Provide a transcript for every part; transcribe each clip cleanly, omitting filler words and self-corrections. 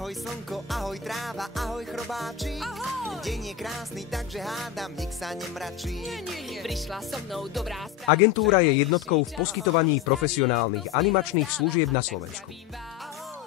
Ahoj slnko, ahoj tráva, ahoj chrobáčik. Ahoj. Deň je krásny, takže hádam, nik sa nemračí. Nie. Prišla so mnou dobrá správa. Agentúra je jednotkou v poskytovaní profesionálnych animačných služieb na Slovensku.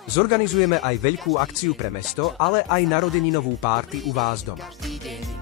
Zorganizujeme aj veľkú akciu pre mesto, ale aj narodeninovú párty u vás doma.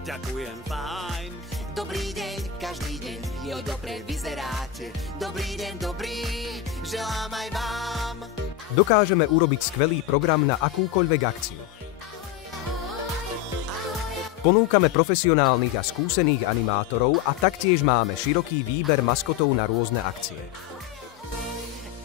Ďakujem, fajn. Dobrý deň, každý deň, jo, dobre vyzeráte. Dobrý deň, dobrý, želám aj vám. Dokážeme urobiť skvelý program na akúkoľvek akciu. Ponúkame profesionálnych a skúsených animátorov a taktiež máme široký výber maskotov na rôzne akcie.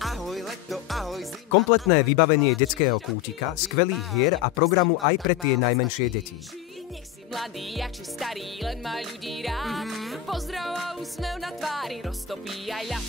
Ahoj leto, ahoj zima. Kompletné vybavenie detského kútika, skvelých hier a programu aj pre tie najmenšie deti. Nech si mladý, jak či starý, len má ľudí rád. Pozdrav a úsmev na tvári roztopí aj ľad.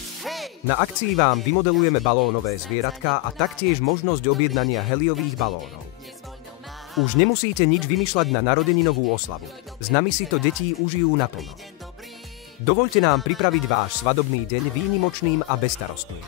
Na akcii vám vymodelujeme balónové zvieratka a taktiež možnosť objednania heliových balónov. Už nemusíte nič vymýšľať na narodeninovú oslavu. S nami si to deti užijú naplno. Dovoľte nám pripraviť váš svadobný deň výnimočným a bezstarostným.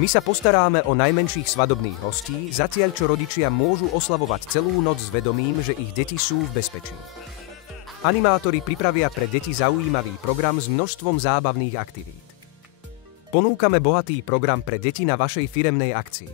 My sa postaráme o najmenších svadobných hostí, zatiaľ čo rodičia môžu oslavovať celú noc s vedomím, že ich deti sú v bezpečí. Animátori pripravia pre deti zaujímavý program s množstvom zábavných aktivít. Ponúkame bohatý program pre deti na vašej firemnej akcii.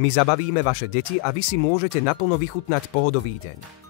My zabavíme vaše deti a vy si môžete naplno vychutnať pohodový deň.